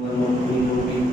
ونؤمن به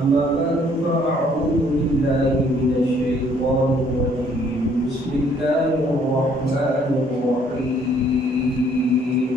أما بعد فأعوذ بالله من الشيطان الرجيم بسم الله الرحمن الرحيم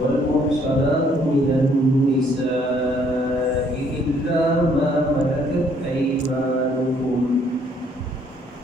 والمحصنات من النساء إلا ما ملكت أيمانكم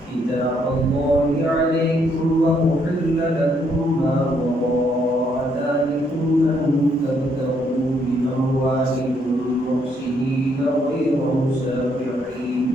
كتاب الله عليكم وأحل لكم ما وراء ذلكم أن تبتغوا بأموالكم محسنين غير مسافحين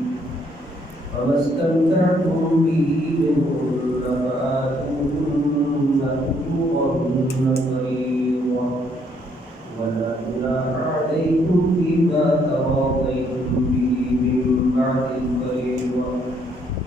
فما استمتعتم به منهن فآتوهن أجورهن فريضة ولا جناح عليكم فيما تراضيتم به من بعد الفريضة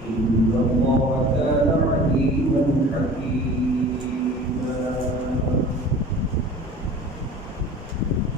إن الله كان عليما حكيما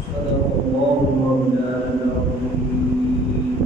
صدق الله مولانا العظيم.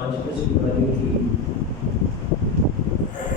آج کے سپاہی کی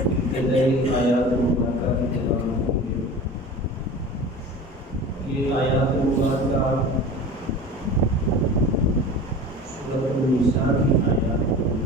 ابتدائی آیات مبارکہ کی تلاوت کی ہے. یہ آیات مبارکہ سورۃ النساء کی آیات ہیں.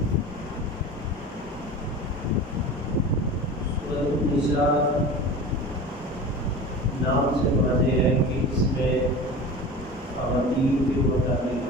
سورۃ النساء نام سے واضح ہے کہ اس میں خواتین کے متعلق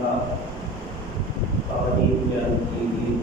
قوانین بیان کی گئی.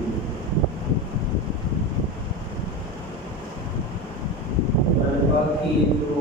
قرآن پاک کی جو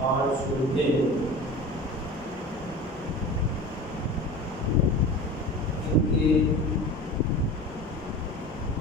8 سورتیں ان کے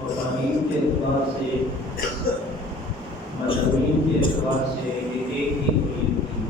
مضامین کے اعتبار سے مضامین کے اعتبار سے یہ ایک ہی قریب کی ہے.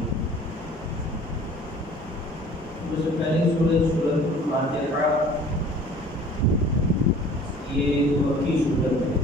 سب سے پہلی سورۃ الفاتحہ یہ مکی سورت ہے.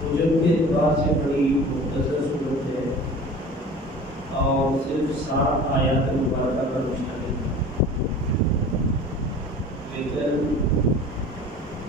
حجم کے اعتبار سے بڑی مختصر صورت ہے اور صرف 7 آیات مبارکہ پر مشتمل ہے، لیکن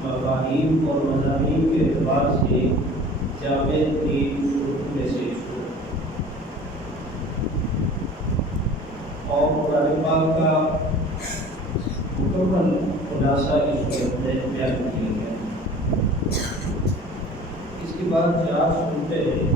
مفاہیم اور مضامین کے اعتبار سے جامع ترین صورتوں میں سے ایک صورت اور قرآن پاک کا مکمل خلاصہ اس صورت میں بیان کیا گیا. اس کے بعد 4 صورتیں ہیں: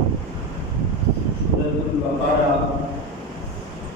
سورۃ البقرہ،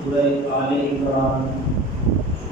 سورہ آل عمران،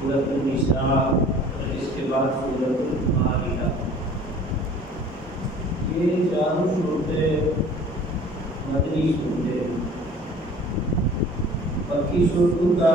سورۃ النساء اور اس کے بعد سورۃ المائدہ. یہ 4 صورتیں مدنی صورتیں ہیں. مکی صورتوں کا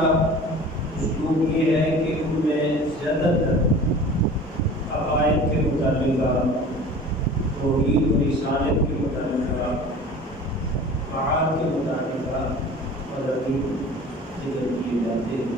اسلوب یہ ہے کہ ان میں زیادہ تر عقائد کے متعلق، توحید و رسالت کے متعلق، معاد کے متعلق مضامین ذکر کیے جاتے ہیں.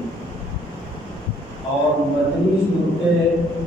اور مدنی صورتیں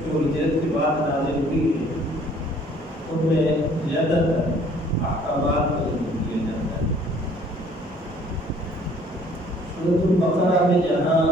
جو ہجرت کے بعد نازل ہوئی ہیں ان میں زیادہ تر احکامات کو ذکر کیا جاتا ہے. سورۃ البقرہ میں جہاں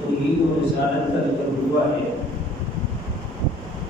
توحید و رسالت کا ذکر ہوا ہے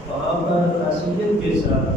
وہاں پر خاصیت کے ساتھ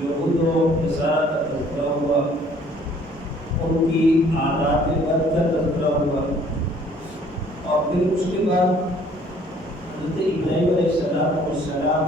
یہود و نصارہ کا تذکرہ ہوا، ان کی عادات بد کا تذکرہ ہوا، اور پھر اس کے بعد حضرت ابراہیم علیہ السلام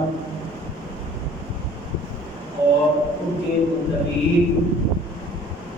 اور ان کے متبعین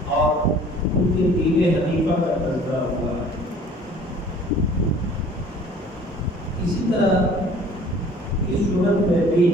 اور ان کے دین حنیفہ کا تذکرہ ہوا. اسی طرح اس صورت میں بھی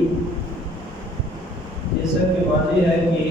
جیسا کہ واضح ہے کہ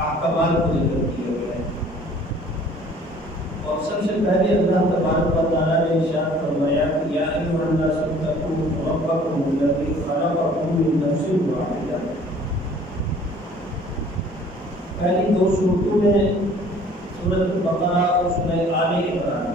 احکامات کو ذکر کیا گیا ہے. اور سب سے پہلے اللہ تبارک و تعالیٰ نے ارشاد فرمایا کہ یا ایھا الناس اتقوا ربکم الذی خلقکم من نفس واحدہ. پہلی 2 صورتوں میں سورۃ البقرہ اور سورہ آل عمران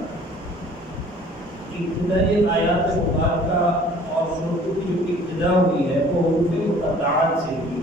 ابتدائی آیات مبارکہ اور صورتوں کی جو ابتدا ہوئی ہے وہ حروف مقطعات سے ہوئی،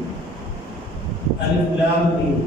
الف لام میم.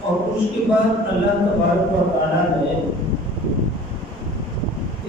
اور اس کے بعد اللہ تبارک و تعالیٰ نے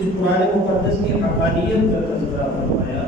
اس قرآن مقدس کی حقانیت کا تذکرہ فرمایا۔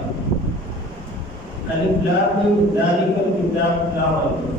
الف لام میم ذالک الکتاب لا ریب فیہ،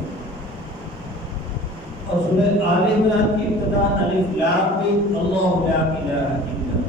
اور سورہ آل عمران کی ابتدا الف لام میم اللہ لا الہ الا ہو۔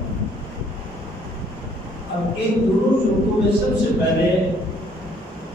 اب ان دونوں صورتوں میں سب سے پہلے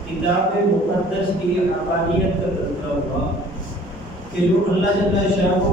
کتاب مقدس کی حقانیت کا تذکرہ ہوا کہ جو اللہ جل شانہ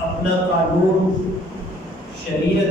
اپنا قانون شریعت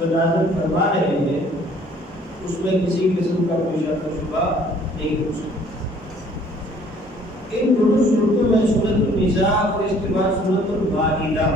جو نازل فرما رہے ہیں اس میں کسی قسم کا کوئی شک و شبہ نہیں ہو سکتا۔ ان دونوں صورتوں میں سورۃ النساء اور اس کے بعد سورۃ المائدہ،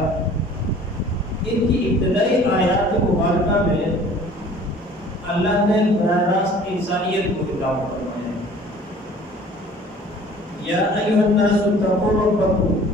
ان کی ابتدائی آیات مبارکہ میں اللہ نے براہ راست انسانیت کو خطاب فرمایا، یا ایھا الناس اتقوا ربکم،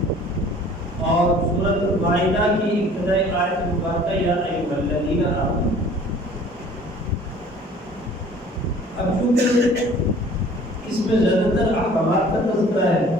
اور سورۃ المائدہ کی ابتدائی آیت مبارکہ یا ایھا الذین آمنوا۔ اب چونکہ اس میں زیادہ تر احکامات کا تذکرہ ہے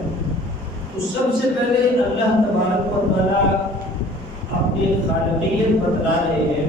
تو سب سے پہلے اللہ تبارک و تعالیٰ اپنی خالقیت بتلا رہے ہیں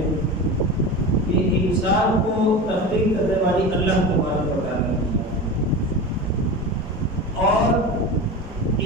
کہ انسان کو تخلیق کرنے والی اللہ تبارک و تعالیٰ اور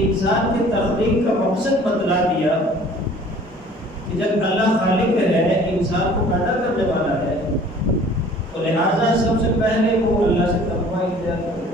انسان کے تخلیق کا مقصد بتلا دیا کہ جب اللہ خالق ہے، انسان کو پیدا کرنے والا ہے، تو لہٰذا سب سے پہلے وہ اللہ سے تقویٰ اختیار کرے،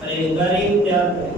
پرہیزگاری اختیار کرے،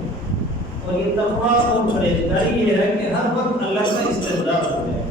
اور یہ تقویٰ اور پرہیزگاری یہ ہے کہ ہر وقت اللہ کا استحضار ہو جائے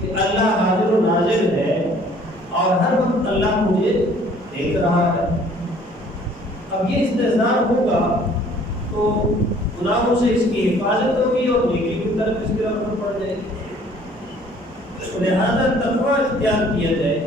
کہ اللہ حاضر و ناظر ہے اور ہر وقت اللہ مجھے دیکھ رہا ہے۔ اب یہ استحضار ہوگا تو گناہوں سے اس کی حفاظت ہوگی اور نیکی کی طرف اس کی رغبت پڑ جائے گی۔ لہٰذا تقویٰ اختیار کیا جائے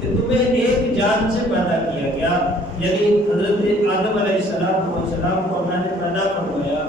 کہ تمہیں ایک جان سے پیدا کیا گیا، یعنی حضرت آدم علیہ السلام کو اللہ نے پیدا فرمایا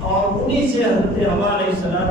اور انہی سے حضرت حوا علیہ السلام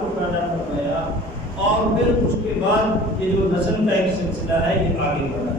کو پیدا فرمایا، اور پھر اس کے بعد یہ جو نسل کا ایک سلسلہ ہے یہ آگے بڑھا۔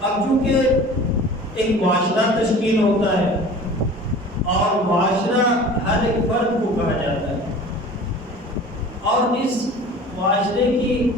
اب چونکہ ایک معاشرہ تشکیل ہوتا ہے اور معاشرہ ہر ایک فرد کو کہا جاتا ہے، اور اس معاشرے کی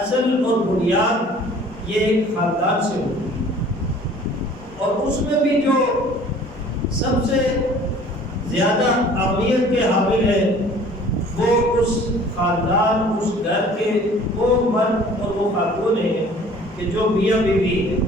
اصل اور بنیاد یہ ایک خاندان سے ہوتی ہے، اور اس میں بھی جو سب سے زیادہ اہمیت کے حامل ہے وہ اس خاندان، اس گھر کے وہ مرد اور وہ خاتون ہیں کہ جو میاں بیوی ہے،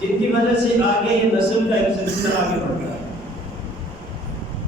جن کی وجہ سے آگے یہ نسل کا ایک سلسلہ آگے بڑھتا ہے۔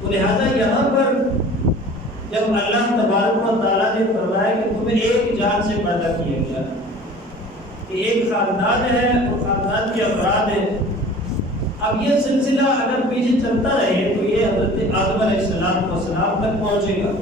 تو لہٰذا یہاں پر جب اللہ تبارک و تعالیٰ نے فرمایا کہ تمہیں ایک جان سے پیدا کیا گیا، کہ ایک خاندان ہے اور خاندان کے افراد ہیں، اب یہ سلسلہ اگر پیچھے چلتا رہے تو یہ حضرت آدم علیہ السلام تک پہنچے گا،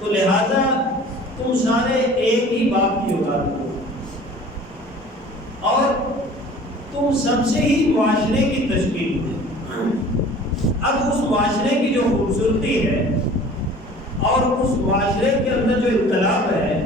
تو لہٰذا تم سارے ایک ہی باپ کی اولاد ہو، اور تم سب سے ہی معاشرے کی تشکیل ہے۔ اب اس معاشرے کی جو خوبصورتی ہے اور اس معاشرے کے اندر جو انقلاب ہے،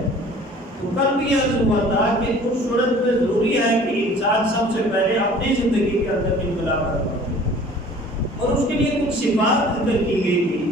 تو کل بھی عرض ہوا تھا کہ اس صورت میں ضروری ہے کہ انسان سب سے پہلے اپنی زندگی کے اندر انقلاب کرتا ہے، اور اس کے لیے کچھ صفات ذکر کی گئی تھی،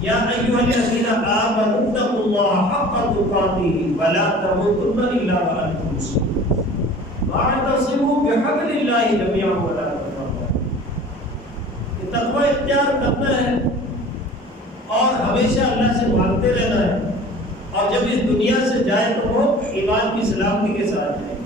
یا ایھا الذین آمنوا اتقوا اللہ حق تقاتہ ولا تموتن الا وانتم مسلمون واعتصموا بحبل اللہ جميعا ولا تفرقوا۔ یہ تقوی اختیار کرنا ہے اور ہمیشہ اللہ سے مانگتے رہنا ہے، اور جب اس دنیا سے جائے تو وہ ایمان کی سلامتی کے ساتھ جائے،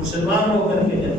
مسلمان ہو کر کے جائے۔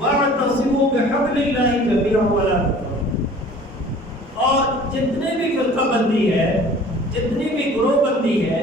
وَاعْتَصِمُوا بِحَبْلِ اللَّهِ جَمِيعًا وَلَا تَفَرَّقُوا، اور جتنے بھی فرقہ بندی ہے، جتنی بھی گروہ بندی ہے،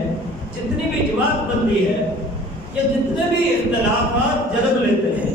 جتنی بھی جماعت بندی ہے، یا جتنے بھی اختلافات جنم لیتے ہیں،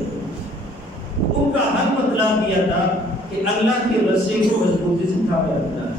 ان کا حل مطلب دیا تھا کہ اللہ کی رسی کو مضبوطی سے تھامے رکھنا ہے،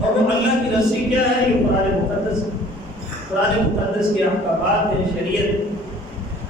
اور وہ اللہ کی رسی کیا ہے؟ یہ قرآن مقدس کے احکامات ہیں، شریعت۔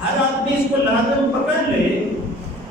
ہر آدمی اس کو لازم پکڑ لے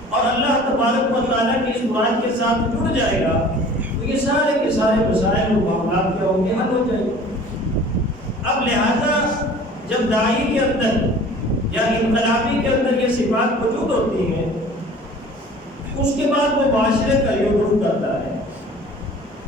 اور اللہ تبارک و تعالیٰ کی اس بات کے ساتھ جڑ جائے گا تو یہ سارے کے سارے مسائل و معاملات کیا ہوں گے؟ حل ہو جائے گا۔ اب لہذا جب داعی کے اندر یا انقلابی کے اندر یہ صفات موجود ہوتی ہیں، اس کے بعد وہ معاشرے کا رخ کرتا ہے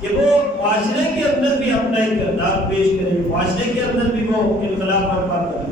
کہ وہ معاشرے کے اندر بھی اپنا ایک کردار پیش کرے، معاشرے کے اندر بھی وہ انقلاب برپا کرے،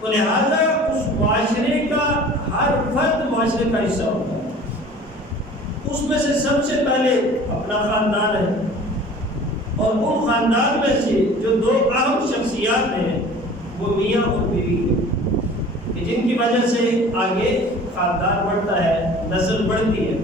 تو لہٰذا اس معاشرے کا ہر فرد معاشرے کا حصہ ہوتا ہے۔ اس میں سے سب سے پہلے اپنا خاندان ہے، اور ان خاندان میں سے جو دو اہم شخصیات ہیں وہ میاں اور بیوی ہیں، کہ جن کی وجہ سے آگے خاندان بڑھتا ہے، نسل بڑھتی ہے۔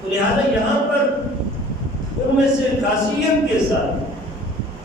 تو لہٰذا یہاں پر ان میں سے خاصیت کے ساتھ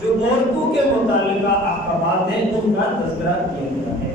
جو عورتوں کے متعلقہ احکامات ہیں ان کا تذکرہ کیا گیا ہے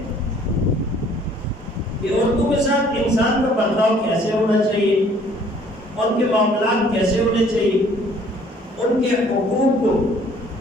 کہ عورتوں کے ساتھ انسان کا برتاؤ کیسے ہونا چاہیے، ان کے معاملات کیسے ہونے چاہیے، ان کے حقوق کو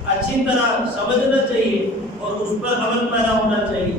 اچھی طرح سمجھنا چاہیے اور اس پر عمل پیرا ہونا چاہیے۔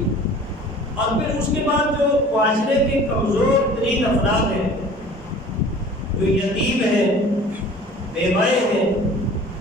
اور پھر اس کے بعد جو معاشرے کے کمزور ترین افراد ہیں، جو یتیم ہیں، بیوائے ہیں،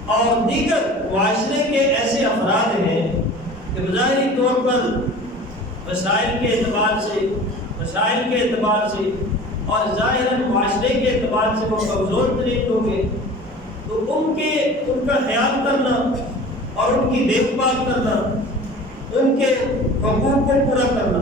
اور دیگر معاشرے کے ایسے افراد ہیں کہ بظاہری طور پر وسائل کے اعتبار سے اور ظاہراً معاشرے کے اعتبار سے وہ کمزور ترین لوگ ہیں، تو ان کا خیال کرنا اور ان کی دیکھ بھال کرنا، ان کے حقوق کو پورا کرنا،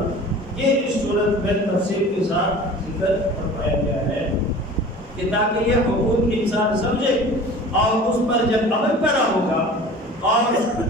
یہ اس صورت میں تفصیل کے ساتھ ذکر فرمایا گیا ہے کہ تاکہ یہ حقوق انسان سمجھے اور اس پر جب عمل پیرا ہوگا اور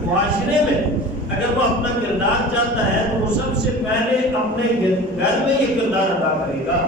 معاشرے میں اگر وہ اپنا کردار چاہتا ہے تو وہ سب سے پہلے اپنے گھر میں یہ کردار ادا کرے گا،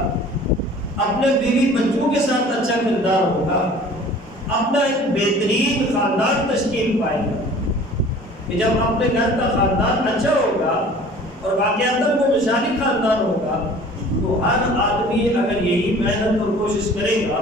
اپنے بیوی بچوں کے ساتھ اچھا کردار ہوگا، اپنا ایک بہترین خاندان تشکیل پائے گا کہ جب اپنے گھر کا خاندان اچھا ہوگا اور واقعات وہ مثالی خاندان ہوگا تو ہر آدمی اگر یہی محنت اور کوشش کرے گا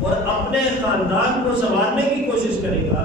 اور اپنے خاندان کو سنبھالنے کی کوشش کرے گا،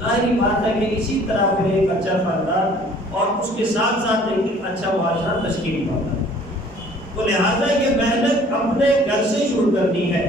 ظاہری بات ہے کہ اسی طرح پھر ایک اچھا خاندان اور اس کے ساتھ ساتھ ایک اچھا معاشرہ تشکیل پاتا ہے۔ تو لہٰذا یہ محنت اپنے گھر سے شروع کرنی ہے،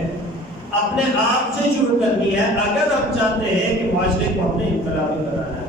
اپنے آپ سے شروع کرنی ہے اگر ہم چاہتے ہیں کہ معاشرے کو ہم نے انقلابی بنانا ہے،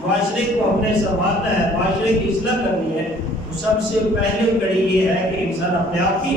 معاشرے کو ہم نے سنبھالنا ہے، معاشرے کی اصلاح کرنی ہے، تو سب سے پہلے کڑی یہ ہے کہ انسان اپنے آپ کی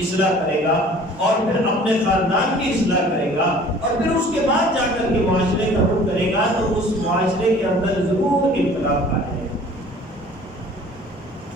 اصلاح کرے گا اور پھر اپنے خاندان کی اصلاح کرے گا اور پھر اس کے بعد جا کر کے معاشرے کا رخ کرے گا تو اس معاشرے کے اندر ضرور انقلاب آئے گا۔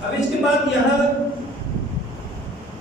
اب اس کے بعد یہاں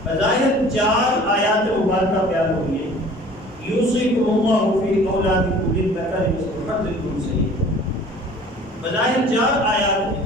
بظاہر 4 آیات مبارکہ بیان ہوئی ہیں، یوصیکم اللہ فی اولادکم للذکر مثل حظ الانثیین، بظاہر 4 آیات ہیں،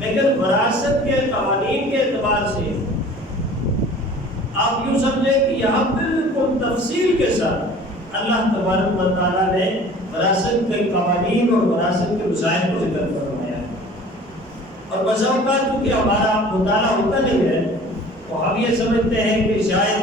لیکن وراثت کے قوانین کے اعتبار سے آپ یوں سمجھیں کہ یہاں بالکل تفصیل کے ساتھ اللہ تبارک و تعالیٰ نے وراثت کے قوانین اور وراثت کے مسائل کو ذکر فرمایا ہے۔ اور بسا اوقات کیونکہ ہمارا مطالعہ ہوتا نہیں ہے تو ہم یہ سمجھتے ہیں کہ شاید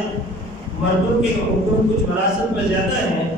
مردوں کے حقوق کچھ وراثت میں زیادہ ہیں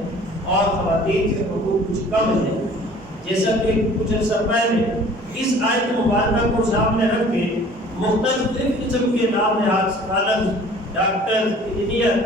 اور خواتین کے حقوق کچھ کم ہیں، جیسا کہ کچھ عرصہ پہلے اس آیت مبارکہ کو سامنے رکھ کے مختلف قسم کے نام نہاد اسکالر، ڈاکٹر، انجینئر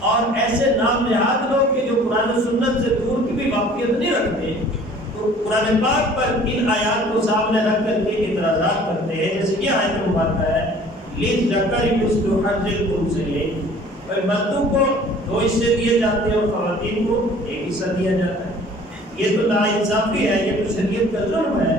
اور ایسے نام نہاد لوگ کہ جو قرآن و سنت سے دور کی بھی واقفیت نہیں رکھتے، تو قرآن پاک پر ان آیات کو سامنے رکھ کر کے اعتراضات کرتے ہیں، جیسے یہ آیت مبارکہ ہے للذکر مثل حظ الانثیین، مردوں کو 2 حصے دیے جاتے ہیں اور خواتین کو 1 حصہ دیا جاتا ہے۔ یہ تو ناانصافی ہے، یہ تو شریعت کا ظلم ہے،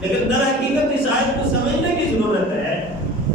لیکن در حقیقت اس آیت کو سمجھنے کی ضرورت ہے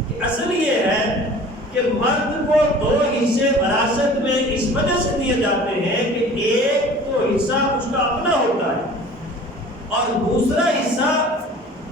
کہ اصل یہ ہے کہ مرد کو 2 حصے وراثت میں اس وجہ سے دیے جاتے ہیں کہ ایک تو حصہ اس کا اپنا ہوتا ہے اور دوسرا حصہ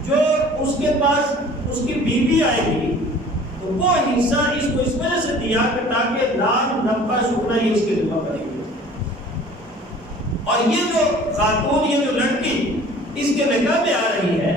جو اس کے پاس اس کی بیوی آئے گی تو وہ حصہ اس کو اس وجہ سے دیا کہ تاکہ نام نفع شکرہ یہ اس کے ذمہ کرے گی، اور یہ جو خاتون، یہ جو لڑکی اس کے نکاح میں آ رہی ہے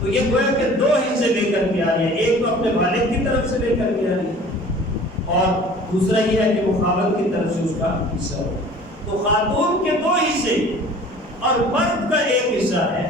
تو یہ گویا کہ 2 حصے لے کر کے آ رہی ہے، ایک تو اپنے والد کی طرف سے لے کر کے آ رہی ہے اور دوسرا یہ ہے کہ مخاوت کی طرف سے اس کا حصہ ہو۔ تو خاتون کے 2 حصے اور مرد کا 1 حصہ ہے،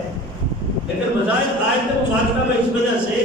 لیکن بظاہر آیت مبارکہ میں اس وجہ سے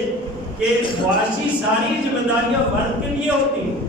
کہ معاشی ساری ذمہ داریاں فرد کے لیے ہوتی ہیں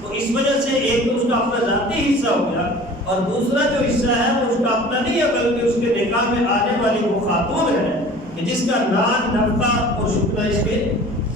تو اس وجہ سے ایک تو اس کا اپنا ذاتی حصہ ہو گیا اور دوسرا جو حصہ ہے وہ اس کا اپنا نہیں ہے بلکہ اس کے نکاح میں آنے والی وہ خاتون ہے کہ جس کا نام نفقہ اور شکرہ اس کے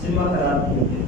ذمہ قرار دیے گئے۔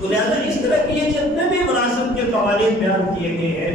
تو لہٰذا اس طرح کی یہ جتنے بھی وراثت کے قوانین بیان کیے گئے ہیں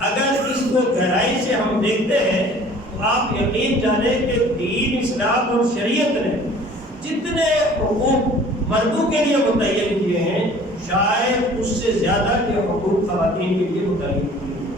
اگر اس کو گہرائی سے ہم دیکھتے ہیں تو آپ یقین جانیں کہ دین اسلام اور شریعت نے جتنے حقوق مردوں کے لیے متعین کیے ہیں شاید اس سے زیادہ کے حقوق خواتین کے لیے متعین کیے ہیں،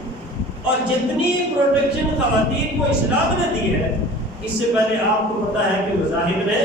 اور جتنی پروٹیکشن خواتین کو اسلام نے دی ہے اس سے پہلے آپ کو پتا ہے کہ مذاہب نے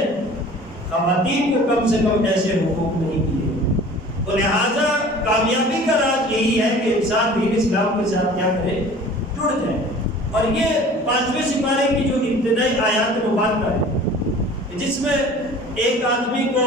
خواتین کو کم سے کم ایسے حقوق نہیں دیے۔ تو لہٰذا کامیابی کا راز یہی ہے کہ انسان دین اسلام کے ساتھ کیا کرے، جڑ جائے۔ اور یہ 5ویں سپارے کی جو ابتدائی آیات مبارکہ ہے جس میں ایک آدمی کو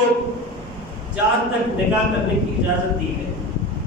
4 تک نکاح کرنے کی اجازت دی ہے،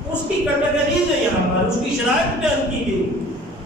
اس کی کیٹیگریز ہے یہاں پر، اس کی شرائط بیان کی گئی۔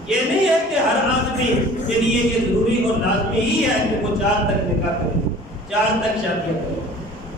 یہ نہیں ہے کہ ہر آدمی کے لیے یہ ضروری اور لازمی ہی ہے کہ وہ 4 تک نکاح کرے، 4 تک شادیاں کرے،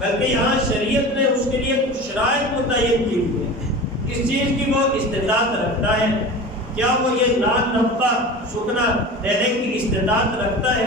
بلکہ یہاں شریعت نے اس کے لیے کچھ شرائط متعین کی ہوئی ہے۔ اس چیز کی وہ استطاعت رکھتا ہے، کیا وہ یہ نان نفقہ سکنا دینے کی استطاعت رکھتا ہے،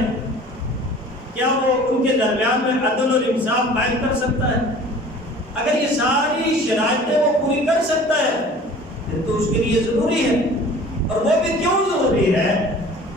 کیا وہ ان کے درمیان میں عدل اور انصاف قائم کر سکتا ہے۔ اگر یہ ساری شرائطیں وہ پوری کر سکتا ہے تو اس کے لیے ضروری ہے۔ اور وہ بھی کیوں ضروری ہے؟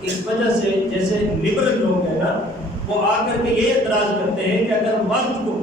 اس وجہ سے جیسے لبرل لوگ ہیں نا، وہ آ کر کے یہ اعتراض کرتے ہیں کہ اگر مرد کو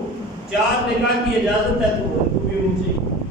4 نکاح کی اجازت ہے تو عورت کو بھی ہونی چاہیے،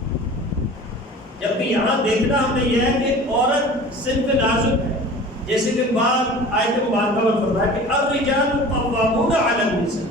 جبکہ یہاں دیکھنا ہمیں یہ ہے کہ عورت صنف نازک ہے، جیسے کہ بعض آیت مبارکہ میں فرمایا کہ الرجال قوامون علی النساء،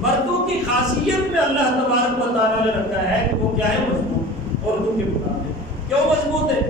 مردوں کی خاصیت میں اللہ تبارک و تعالیٰ نے رکھا ہے کہ وہ کیا ہے، مضبوط عورتوں کے مقابلے۔ کیوں مضبوط ہے؟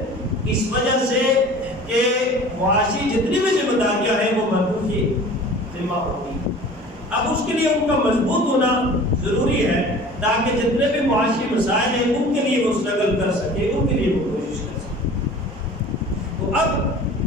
اس وجہ سے کہ معاشی جتنی بھی ذمہ داریاں ہیں وہ مردوں کی ذمہ ہوتی ہیں۔ اب اس کے لیے ان کا مضبوط ہونا ضروری ہے تاکہ جتنے بھی معاشی مسائل ہیں ان کے لیے وہ اسٹرگل کر سکے، ان کے لیے وہ کوشش کر سکے۔ تو اب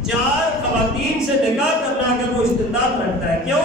4 خواتین سے نکاح کرنا اگر وہ استطاعت رکھتا ہے، کیوں؟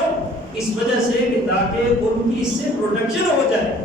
اس وجہ سے کہ تاکہ ان کی اس سے پروٹیکشن ہو جائے،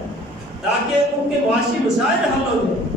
تاکہ ان کے معاشی مسائل حل ہو جائے،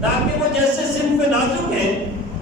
تاکہ وہ جیسے صنف نازک ہیں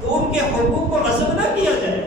تو ان کے حقوق کو غصب نہ کیا جائے۔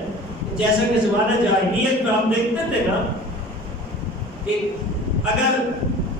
جیسا کہ زمانہ جاہلیت میں ہم دیکھتے تھے نا کہ اگر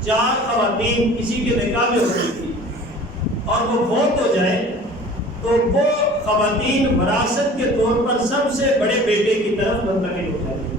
4 خواتین کسی کے نکاح میں ہوتی تھی اور وہ فوت ہو جائے تو وہ خواتین وراثت کے طور پر سب سے بڑے بیٹے کی طرف منتقل ہو جاتی تھی،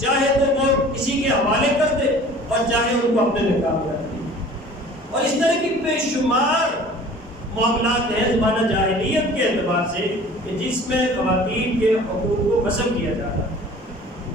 چاہے تو وہ کسی کے حوالے کر دے اور چاہے ان کو اپنے نکاح میں رکھ دے۔ اور اس طرح کی بے شمار معاملات ہیں زمانہ جاہلیت کے اعتبار سے کہ جس میں خواتین کے حقوق کو غصب کیا جاتا ہے۔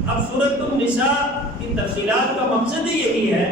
اب سورۃ النساء کی تفصیلات کا مقصد ہی یہی ہے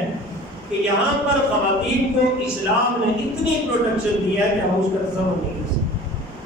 کہ یہاں پر خواتین کو اسلام نے اتنی پروٹیکشن دیا ہے کہ ہم اس کا تصور نہیں کر سکتے۔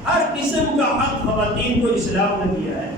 ہر قسم کا حق خواتین کو اسلام نے دیا ہے،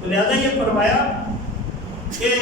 تو لہذا یہ فرمایا کہ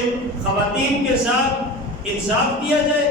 خواتین کے ساتھ انصاف کیا جائے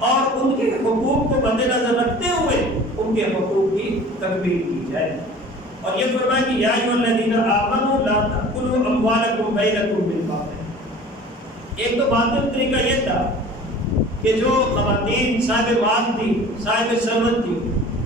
اور ان کے حقوق کو مد نظر رکھتے ہوئے ان کے حقوق کی تکمیل کی جائے۔ اور یہ فرمایا کہ یا ایھا الذین آمنوا لا تأکلوا اموالکم بینکم بالباطل۔ ایک تو باطل طریقہ یہ تھا کہ جو خواتین صاحب مال تھی، صاحب ثروت تھی،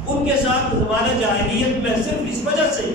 ان کے ساتھ زمانہ جاہلیت میں صرف اس وجہ سے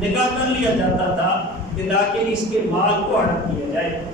نکاح کر لیا جاتا تھا کہ تاکہ اس کے مال کو ہڑپ کیا جائے،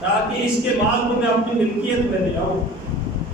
تاکہ اس کے مال کو میں اپنی ملکیت میں لے آؤں۔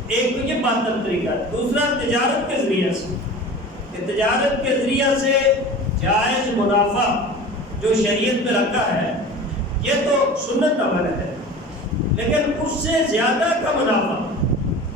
ایک تو یہ باطل طریقہ ہے۔ دوسرا تجارت کے ذریعے سے، کہ تجارت کے ذریعے سے جائز منافع جو شریعت میں رکھا ہے یہ تو سنت عمل ہے، لیکن اس سے زیادہ کا منافع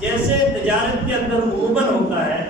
جیسے تجارت کے اندر عموماً ہوتا ہے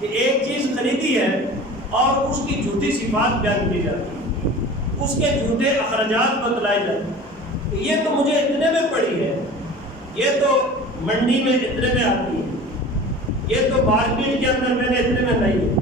کہ ایک چیز خریدی ہے اور اس کی جھوٹی صفات بیان کی جاتی ہے، اس کے جھوٹے اخراجات بتلائے جاتے ہیں کہ یہ تو مجھے اتنے میں پڑی ہے، یہ تو منڈی میں اتنے میں آتی ہے، یہ تو مارکیٹ کے اندر میں نے اتنے میں لائی ہے۔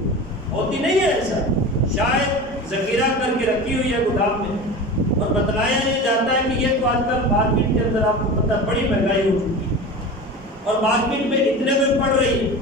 ہوتی نہیں ہے ایسا، شاید ذخیرہ کر کے رکھی ہوئی ہے گودام میں اور بتلایا یہ جاتا ہے کہ یہ تو آج کل مارکیٹ کے اندر آپ کو پتہ بڑی مہنگائی ہو چکی ہے اور مارکیٹ میں اتنے میں پڑ رہی ہے،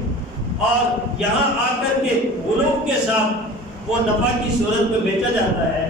اور یہاں آ کر کے غلو کے ساتھ وہ نفع کی صورت میں بیچا جاتا ہے۔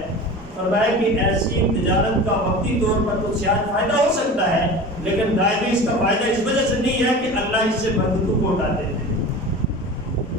فرمایا کہ ایسی تجارت کا وقتی طور پر تو شاید فائدہ ہو سکتا ہے، لیکن دائمی اس کا فائدہ اس وجہ سے نہیں ہے کہ اللہ اس سے برکتوں کو اٹھا دیتے ہیں۔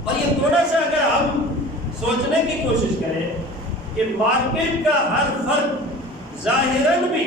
اور یہ تھوڑا سا اگر ہم سوچنے کی کوشش کریں کہ مارکیٹ کا ہر فرد ظاہراً بھی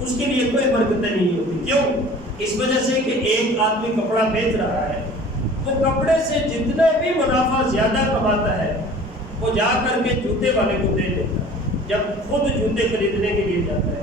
اس کے لیے کوئی برکتیں نہیں ہوتی، کیوں؟ اس وجہ سے کہ ایک آدمی کپڑا بیچ رہا ہے، وہ کپڑے سے جتنا بھی منافع زیادہ کماتا ہے وہ جا کر کے جوتے والے کو دے دیتا ہے جب خود جوتے خریدنے کے لیے جاتا ہے۔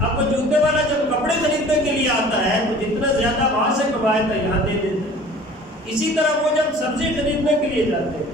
اب وہ جوتے والا جب کپڑے خریدنے کے لیے آتا ہے تو جتنا زیادہ وہاں سے کمائے تھا یہاں دے دیتے ہیں۔ اسی طرح وہ جب سبزی خریدنے کے لیے جاتے ہیں،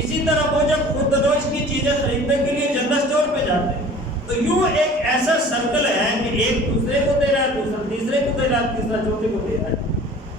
اسی طرح وہ جب خود روش کی چیزیں خریدنے کے لیے جنرل اسٹور پہ جاتے ہیں، تو یوں ایک ایسا سرکل ہے کہ ایک دوسرے کو دے رہا ہے، دوسرا تیسرے کو دے رہا ہے، تیسرا چوتھے کو دے رہا ہے،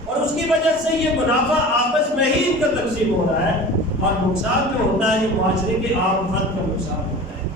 اور اس کی وجہ سے یہ منافع آپس میں ہی ان کا تقسیم ہو رہا ہے، اور نقصان جو ہوتا ہے یہ معاشرے کے عام فرد کا نقصان ہوتا ہے،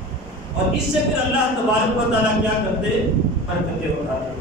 اور اس سے پھر اللہ تبارک و تعالیٰ کیا کرتے؟ برکتیں اٹھاتے۔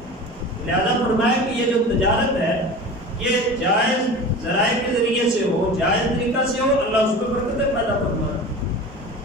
لہذا فرمایا کہ یہ جو تجارت ہے یہ جائز ذرائع کے ذریعے سے ہو، جائز طریقہ سے ہو، اللہ اس کو برکتیں پیدا فرمائے۔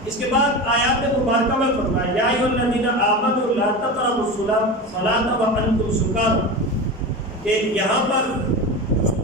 اس کے بعد آیات مبارکہ میں فرمایا یا ایھا الذین آمنوا لا تقربوا الصلاۃ وانتم سکارى، کہ یہاں پر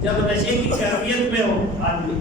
جب نشے کی کیفیت میں ہو آدمی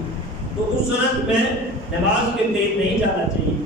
تو اس صورت میں نماز کے قریب نہیں جانا چاہیے،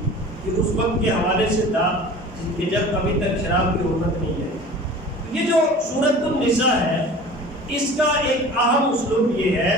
کہ اس وقت کے حوالے سے تھا کہ جب ابھی تک شراب کی حرمت نہیں ہے۔ یہ جو سورۃ النساء ہے اس کا ایک اہم اسلوب یہ ہے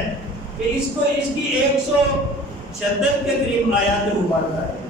کہ اس کی 176 کے قریب آیات مبارکہ ہے،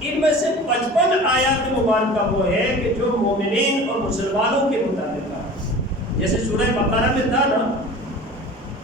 ان میں سے 55 آیات مبارکہ وہ ہے کہ جو مومنین اور مسلمانوں کے متعلق ہے۔ جیسے سورہ بقرہ میں تھا نا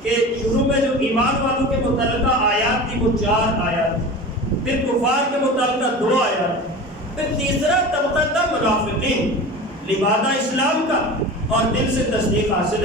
کہ شروع میں جو ایمان والوں کے متعلقہ آیات تھی وہ 4 آیات، پھر کفار کے متعلقہ 2 آیات، پھر تیسرا طبقہ تھا منافقین، لبادہ اسلام کا اور دل سے تصدیق حاصل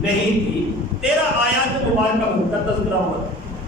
نہیں تھی، 13 آیات مبارکہ کا تذکرہ ہوا۔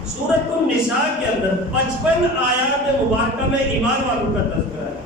سورۃ النساء کے اندر 55 آیات مبارکہ میں ایمان والوں کا تذکرہ ہے،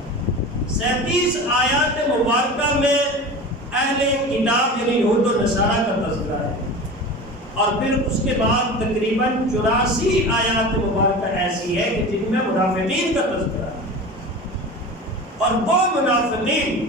37 آیات مبارکہ میں اہل کتاب یعنی یہود و نصارہ کا تذکرہ ہے، اور پھر اس کے بعد تقریباً 84 آیات مبارکہ ایسی ہے کہ جن میں منافقین کا تذکرہ ہے، اور وہ منافقین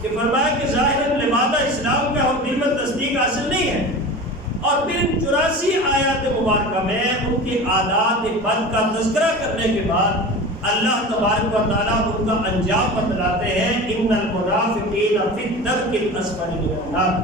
کہ فرمایا کہ ظاہراً لبادہ اسلام کا اور دل میں تصدیق حاصل نہیں ہے، اور پھر 84 آیات مبارکہ میں ان کے عادات بد کا تذکرہ کرنے کے بعد اللہ تبارک و تعالیٰ ان کا انجام بتلاتے ہیں، ان المنافقین فی الدرک الاسفل من النار،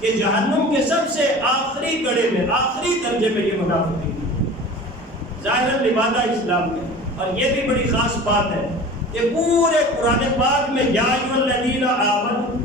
کہ جہنم کے سب سے آخری گڑھے میں، آخری درجے میں یہ منافقین ظاہراً لبادہ اسلام میں۔ اور یہ بھی بڑی خاص بات ہے کہ پورے قرآن پاک میں یا ایھا الذین آمنوا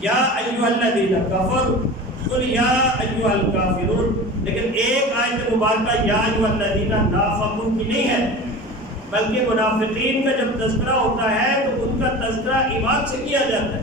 یا ایھا الذین کفروا قل یا ایھا الکافرون، لیکن ایک آیت مبارکہ یا ایھا الذین نافقوا کی نہیں ہے، بلکہ منافقین کا جب تذکرہ ہوتا ہے تو ان کا تذکرہ ایمان سے کیا جاتا ہے۔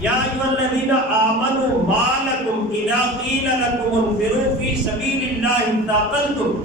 یا ایھا الذین آمنوا ما لکم اذا قیل لکم انفروا فی سبیل اللہ اثاقلتم،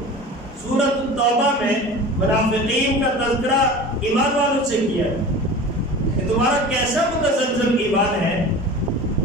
سورۃ التوبہ میں منافقین کا تذکرہ ایمان والوں سے کیا ہے کہ تمہارا کیسا متزلزل ایمان ہے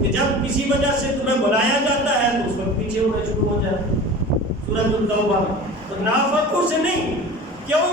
کہ جب کسی وجہ سے تمہیں بلایا جاتا ہے تو اس وقت پیچھے ہونا شروع ہو جاتا ہے۔ سورۃ التوبہ میں تو نافقوں سے نہیں، کیوں؟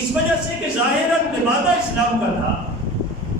اس وجہ سے کہ ظاہراً لبادہ اسلام کا تھا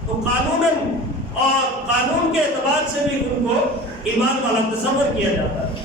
تو قانوناً اور قانون کے اعتبار سے بھی ان کو ایمان والا تصور کیا جاتا ہے،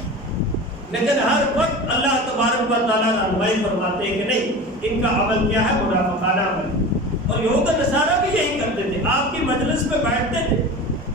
لیکن ہر وقت اللہ تبارک و تعالیٰ رہنمائی فرماتے ہیں کہ نہیں، ان کا عمل کیا ہے؟ منافقانہ عمل۔ اور یہود و نصارہ بھی یہی کرتے تھے، آپ کی مجلس میں بیٹھتے تھے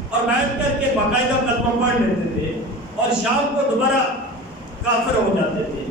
اور بیٹھ کر کے باقاعدہ کلمہ پڑھ لیتے تھے اور شام کو دوبارہ کافر ہو جاتے تھے،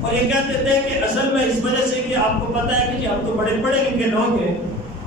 اور یہ کہتے تھے کہ اصل میں اس وجہ سے کہ آپ کو پتہ ہے کہ جی ہم تو بڑے پڑھے لکھے لوگ ہیں،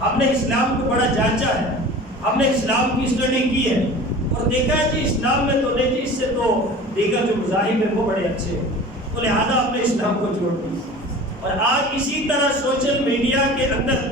ہم نے اسلام کو بڑا جانچا ہے، ہم نے اسلام کی اسٹڈی کی ہے اور دیکھا ہے جی اسلام میں تو نہیں جی، اس سے تو دیگر جو مذاہب ہیں وہ بڑے اچھے ہیں، تو لہٰذا ہم نے اسلام کو چھوڑ دی۔ اور آج اسی طرح سوشل میڈیا کے اندر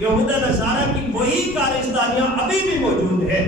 یہود و نصارہ کی وہی کارستانیاں ابھی بھی موجود ہیں،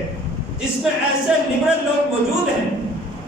جس میں ایسے لبرل لوگ موجود ہیں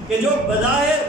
کہ جو بظاہر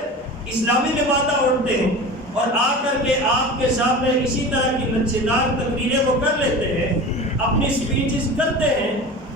اسلامی لبادہ اوڑھتے ہیں اور آ کر کے آپ کے سامنے اسی طرح کی لچھیدار تقریریں وہ کر لیتے ہیں، اپنی سپیچز کرتے ہیں،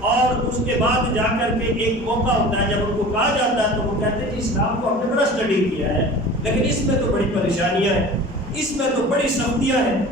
اور اس کے بعد جا کر کے ایک موقع ہوتا ہے جب ان کو کہا جاتا ہے تو وہ کہتے ہیں کہ اسلام کو ہم نے بڑا اسٹڈی کیا ہے، لیکن اس میں تو بڑی پریشانیاں ہیں، اس میں تو بڑی سختیاں ہیں،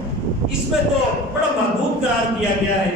اس میں تو بڑا محدود قرار دیا گیا ہے،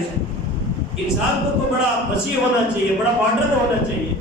انسان کو تو بڑا وسیع ہونا چاہیے، بڑا ماڈرن ہونا چاہیے،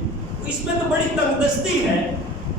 اس میں تو بڑی تنگ دستی ہے۔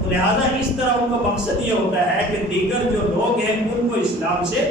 تو لہٰذا اس طرح ان کا مقصد یہ ہوتا ہے کہ دیگر جو لوگ ہیں ان کو اسلام سے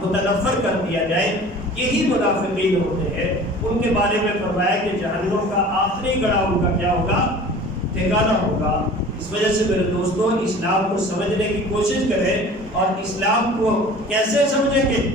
متنفر کر دیا جائے، یہی منافقین ہوتے ہیں۔ ان کے بارے میں فرمایا کہ جہنم کا آخری گڑھا ان کا کیا ہوگا؟ ٹھکانہ ہوگا۔ اس وجہ سے میرے دوستوں اسلام کو سمجھنے کی کوشش کریں، اور اسلام کو کیسے سمجھیں گے؟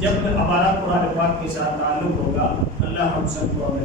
جب ہمارا قرآن پاک کے ساتھ تعلق ہوگا، اللہ ہم سب کو